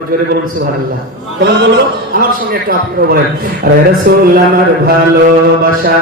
জোরে বলুন সুবহানাল্লাহ। কেমন বলবো? আমার সঙ্গে একটু আপনারা বলেন, আরে রাসূল আমার ভালোবাসা,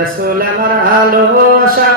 রাসূল আমার ভালোবাসা,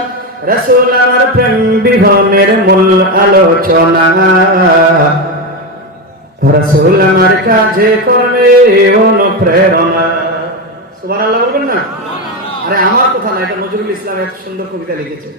রাসূল আমার প্রেম বিহনের মূল আলোচনা, রাসূল আমার কাজে কর্মে অনুপ্রেরণা। সুবহানাল্লাহ বলবেন না? আরে আমার কথা না, এটা নজরুল ইসলাম এক সুন্দর কবিতা লিখেছে।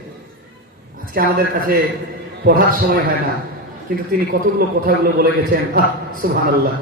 আজকে আমাদের কাছে পড়ার সময় হয় না, কিন্তু তিনি কতগুলো কথাগুলো বলে গেছেন। সুবহানাল্লাহ।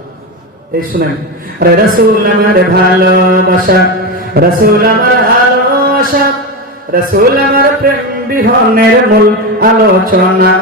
এই শুনেন, আরে রাসূল আমার ভালোবাসা, রাসূল আমার ভালোবাসা, রাসূল আমার প্রেম বিহনের মূল আলোচনা,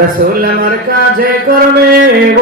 রাসূল আমার কাজে কর্মে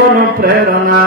অনুপ্রেরণা।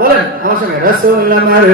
বলেন আমার সঙ্গে, রাসূল আমার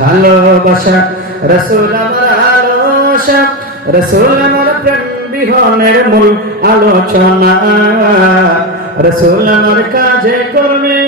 ভালোবাসা, রাসূল আমার ভালোবাসা, রাসূল আমার প্রেম বিহনের মূল আলোচনা, রাসূল আমার কাজে কর্মে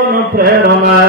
অনুপ্রেরণা।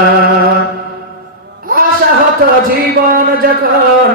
আশাহত জীবন যখন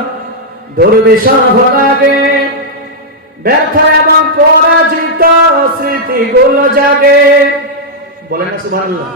দুর্বিষহ লাগে, ব্যর্থ এবং পরাজিত স্মৃতিগুলো জাগে। বলেন না সুবহানাল্লাহ।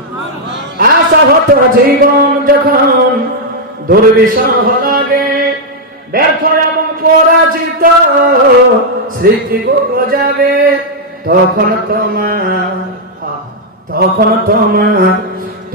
আশাহত জীবন যখন দুর্বিষহ লাগে, ব্যর্থ এবং পরাজিত স্মৃতিগুলো জাগে,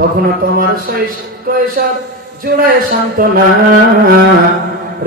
তখন তোমার শৈশব কৈশোর জুড়ে সান্ত্বনা,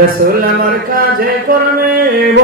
রাসূল আমার কাজে কর্মে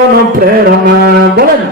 অনুপ্রেরণা। বলেন,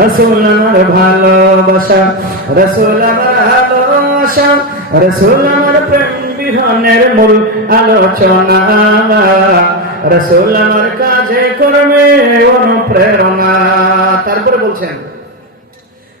রাসূল আমার ভালোবাসা, রাসূল আমার ভালোবাসা, রাসূল আমার প্রেম বিহনের মূল আলোচনা, রাসূল আমার কাজে কর্মে অনুপ্রেরণা। তারপরে বলছেন,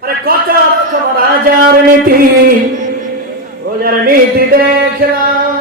আরে কত রকম রাজার নীতি, প্রজার নীতি দেখলাম,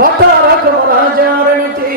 কত রকম রাজার নীতি,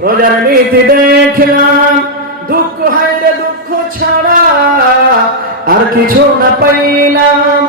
প্রজার নীতি দেখলাম, দুঃখ হায়রে দুঃখ ছাড়া আর কিছু না পাইলাম।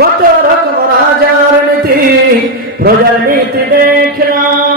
কত রকম রাজার নীতি, প্রজার নীতি দেখলাম,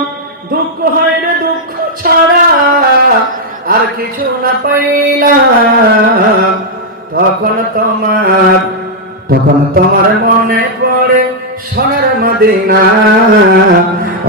দুঃখ হায়রে দুঃখ ছাড়া আর কিছু না পাইলাম। তখন তোমার মনে পড়ে সোনার মদিনা,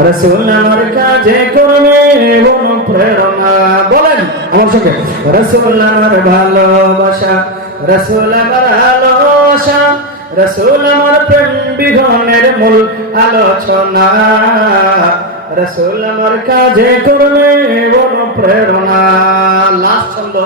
রাসূল আমার কাজে কর্মে অনুপ্রেরণা। বলেন আমার সঙ্গে, রাসূল আমার ভালোবাসা, রাসূল আমার ভালোবাসা, রাসূল আমার প্রেম বিহনের মূল আলোচনা, রাসূল আমার কাজে কর্মে অনুপ্রেরণা। লাস্ট ছন্দ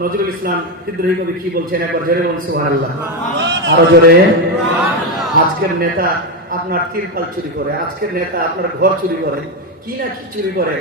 নজরুল ইসলাম বিদ্রোহী কবি কি বলছেন, একবার জোরে বলুন সুবহানাল্লাহ। আরো জোরে। আজকের নেতা আপনার তিরপাল চুরি করে, আজকের নেতা আপনার ঘর চুরি করে, কি না কি চুরি করে।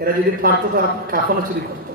এরা যদি পারতো তো কাফনও চুরি করত।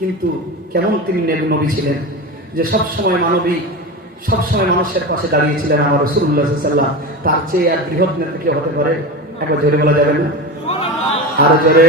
কিন্তু কেমন তিনি নবী ছিলেন, যে সবসময় মানবিক, সবসময় মানুষের পাশে দাঁড়িয়েছিলেন আমার রাসূলুল্লাহ সাল্লাল্লাহু আলাইহি ওয়াসাল্লাম। তার চেয়ে আর বৃহৎ নেতা কি হতে পারে? একবার জোরে বলা যাবে না? আরো জোরে।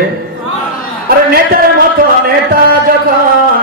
আরে নেতার মতো নেতা যখন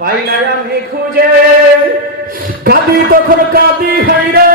পাই না আমি খুঁজে, কাঁদি তখন কাঁদি হাইরে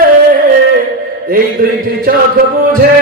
এই দুইটি চোখ বুঝে।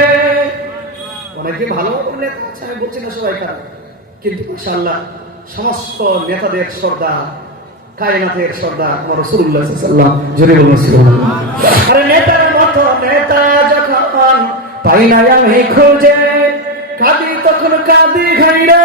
অনেকে ভালো নেতা আছে, আমি বলছি না সবাই খারাপ, কিন্তু মাশাআল্লাহ সমস্ত নেতাদের সর্দার, কায়নাতের সর্দার আমার রাসূলুল্লাহ সাল্লাল্লাহু আলাইহি ওয়াসাল্লাম। জোরে বলুন সুবহানাল্লাহ। আরে নেতার মতো নেতা যখন পাই না আমি খুঁজে, কাঁদি তখন কাঁদি হাইরে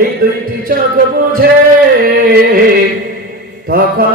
এই দুইটি চোখ বুঝে। তখন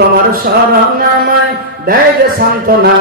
তোমার শরণ আমায় দেয় যে সান্ত্বনা,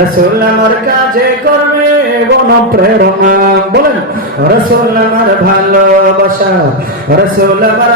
রাসূল আমার কাজে কর্মে অনুপ্রেরণা। বলেন, রাসূল আমার ভালোবাসা, রাসূল আমার